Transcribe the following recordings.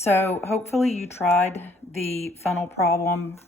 So hopefully you tried the funnel problem,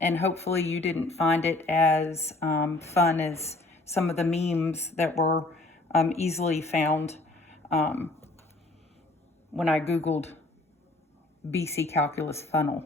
and hopefully you didn't find it as fun as some of the memes that were easily found when I Googled BC Calculus funnel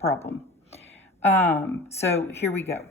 problem. So here we go.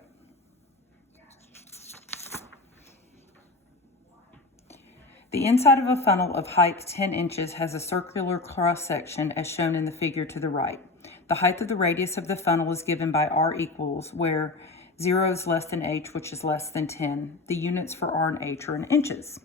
The inside of a funnel of height 10 inches has a circular cross-section as shown in the figure to the right. The height of the radius of the funnel is given by r equals, where 0 is less than h, which is less than 10. The units for r and h are in inches.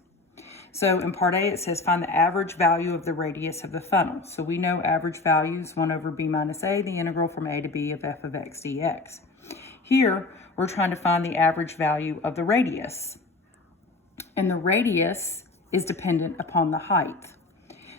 So in part A, it says find the average value of the radius of the funnel. So we know average value is 1 over b minus a, the integral from a to b of f of x dx. Here, we're trying to find the average value of the radius. And the radius is dependent upon the height.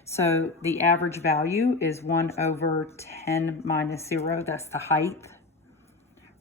So the average value is 1 over 10 minus 0. That's the height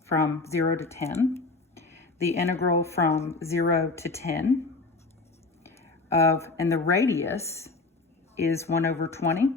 from 0 to 10. The integral from 0 to 10 of, and the radius is 1 over 20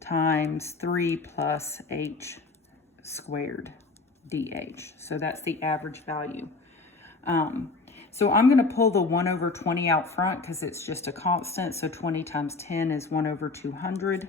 times 3 plus h squared dh. So that's the average value. So I'm going to pull the 1 over 20 out front because it's just a constant. So 20 times 10 is 1 over 200.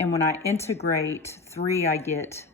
And when I integrate 3, I get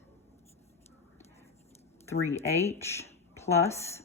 3h plus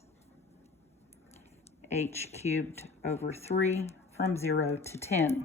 h cubed over 3 from 0 to 10.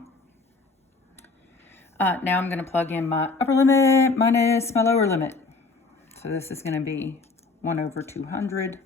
Now I'm going to plug in my upper limit minus my lower limit. So this is going to be 1 over 200.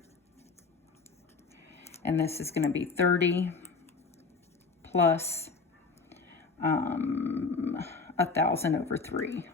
And this is going to be 30 plus 1,000 over 3.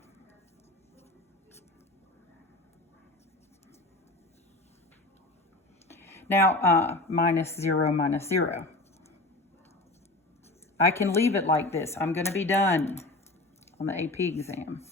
Now, minus 0 minus 0. I can leave it like this. I'm going to be done on the AP exam.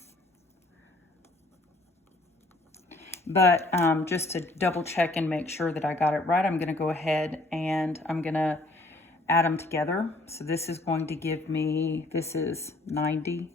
But just to double check and make sure that I got it right, I'm going to go ahead and I'm going to add them together. So this is going to give me, this is 90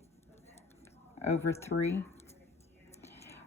over 3,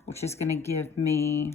which is going to give me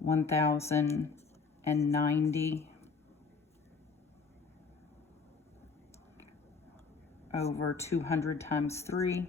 1,090 over 200 times 3.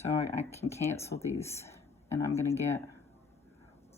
So I can cancel these, and I'm going to get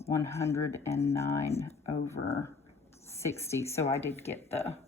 109 over 60. So I did get the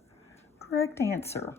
correct answer.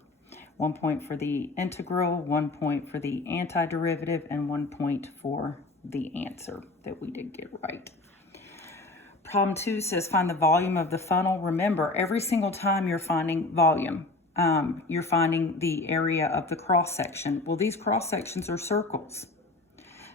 1 point for the integral, 1 point for the antiderivative, and 1 point for the answer that we did get right. Problem 2 says find the volume of the funnel. Remember, every single time you're finding volume, you're finding the area of the cross section. Well, these cross sections are circles.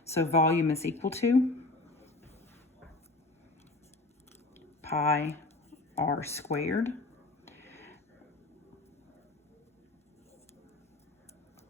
So volume is equal to pi r squared.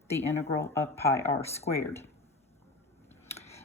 The integral of pi r squared.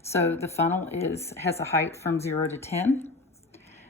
So the funnel has a height from 0 to 10.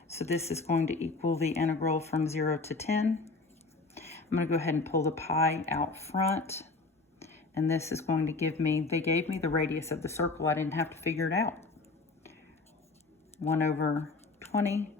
So this is going to equal the integral from 0 to 10. I'm going to go ahead and pull the pi out front. And this is going to give me, they gave me the radius of the circle. I didn't have to figure it out. 1 over 20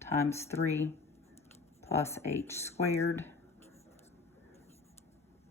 times 3 plus h squared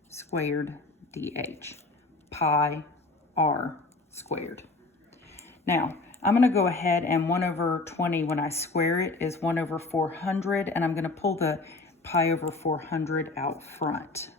dh. Pi r squared. Now, I'm going to go ahead and 1 over 20, when I square it, is 1 over 400. And I'm going to pull the pi over 400 out front.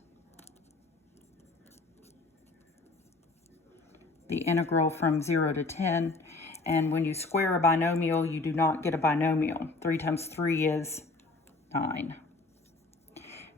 The integral from 0 to 10. And when you square a binomial, you do not get a binomial. 3 times 3 is 9.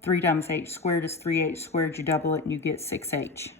3 times h squared is 3h squared. You double it and you get 6h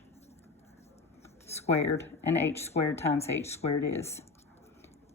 squared. And h squared times h squared is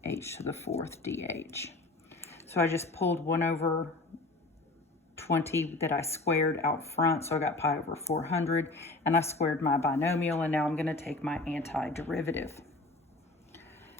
h to the 4th dh. So I just pulled 1 over 20 that I squared out front. So I got pi over 400, and I squared my binomial, and now I'm going to take my antiderivative.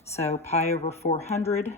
So pi over 400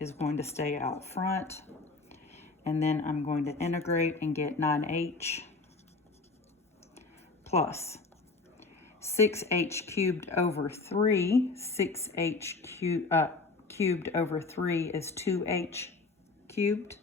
is going to stay out front, And then I'm going to integrate and get 9h plus 6h cubed over 3. 6h cubed over 3 is 2h cubed.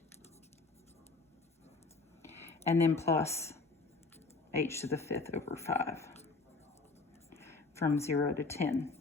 And then plus h to the 5th over 5 from 0 to 10.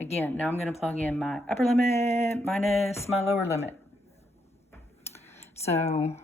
Again, now I'm going to plug in my upper limit minus my lower limit. So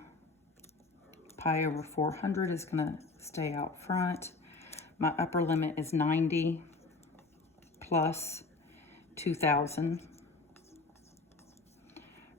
pi over 400 is going to stay out front. My upper limit is 90 plus 2,000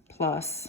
plus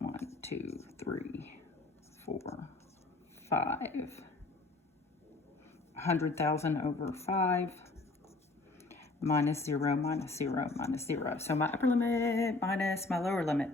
1, 2, 3, 4, 5. 100,000 over 5 minus 0, minus 0, minus 0. So my upper limit minus my lower limit.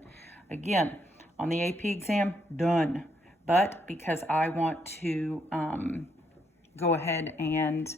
Again, on the AP exam, done. But because I want to go ahead and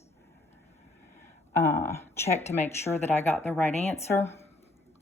check to make sure that I got the right answer,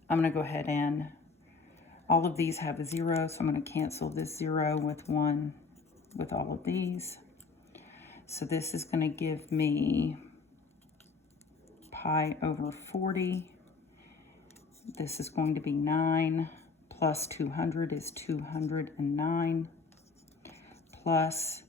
I'm going to go ahead and all of these have a 0, so I'm going to cancel this 0 with 1 with all of these. So this is going to give me pi over 40. This is going to be 9 plus 200 is 209 plus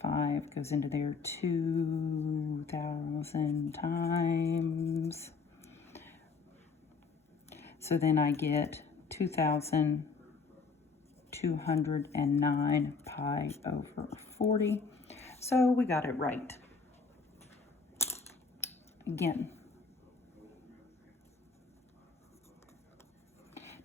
5 goes into there 2,000 times. So then I get 2,209 pi over 40. So we got it right. Again.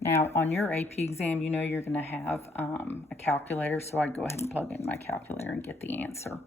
Now on your AP exam, you know you're going to have a calculator, so I'd go ahead and plug in my calculator and get the answer.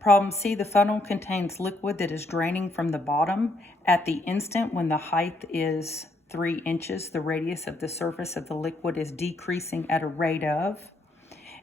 Problem C, the funnel contains liquid that is draining from the bottom. At the instant when the height is 3 inches, the radius of the surface of the liquid is decreasing at a rate of.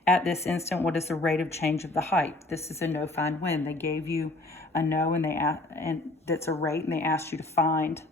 At this instant, what is the rate of change of the height? This is a no, find, when. They gave you a no and that's a rate, and they asked you to find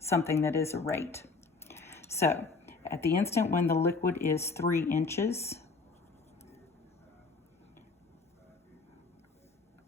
something that is a rate. So at the instant when the liquid is 3 inches,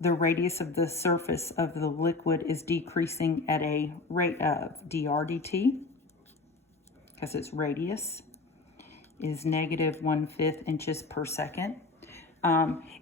the radius of the surface of the liquid is decreasing at a rate of dr dt, because its radius is negative 1/5 inches per second.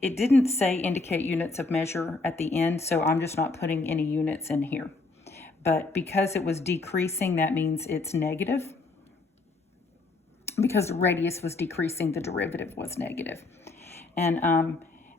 It didn't say indicate units of measure at the end, so I'm just not putting any units in here. But because it was decreasing, that means it's negative. Because the radius was decreasing, the derivative was negative. And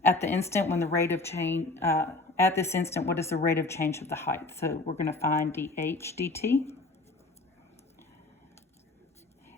at the instant when the rate of change, at this instant, what is the rate of change of the height? So we're going to find dh dt.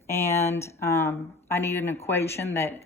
And I need an equation that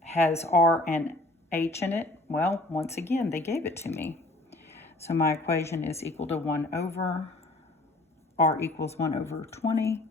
has r and h in it. Well, once again, they gave it to me. So my equation is equal to 1 over, r equals 1 over 20,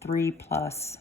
3 plus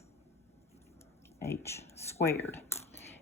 h squared.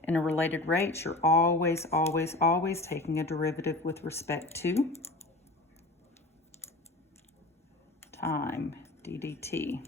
In a related rate, you're always, always, always taking a derivative with respect to time, ddt.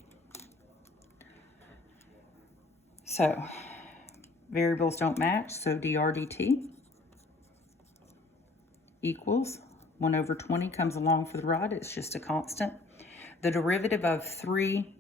So variables don't match, so dr dt equals 1 over 20 comes along for the ride. It's just a constant. The derivative of 3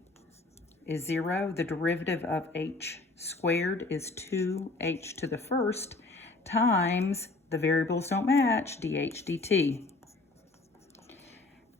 is 0. The derivative of h squared is 2h to the first times, the variables don't match, dh dt.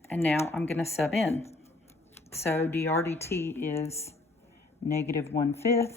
And now I'm going to sub in. So dr dt is negative 1/5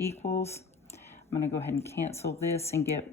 equals, I'm going to go ahead and cancel this and get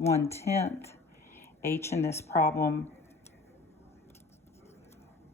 1/10. H in this problem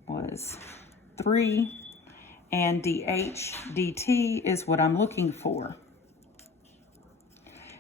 was 3, and dh dt is what I'm looking for.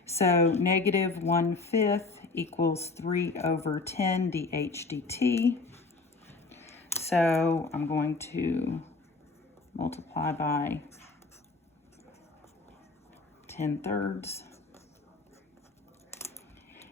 So negative 1/5 equals 3 over 10 dh dt. So I'm going to multiply by 10/3.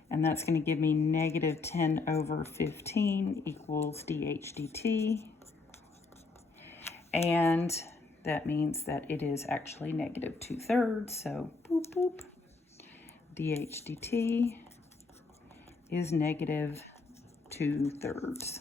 And that's going to give me negative 10 over 15 equals dh dt. And that means that it is actually negative 2/3. So boop, boop. dH dt is negative 2/3.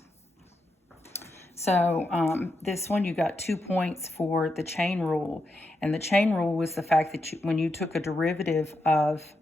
So this one, you got 2 points for the chain rule. And the chain rule was the fact that when you took a derivative of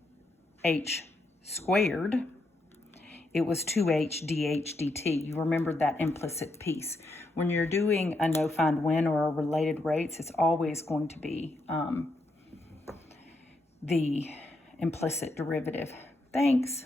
h squared, it was 2h dH dt. You remembered that implicit piece. When you're doing a no find when or a related rates, it's always going to be the implicit derivative. Thanks.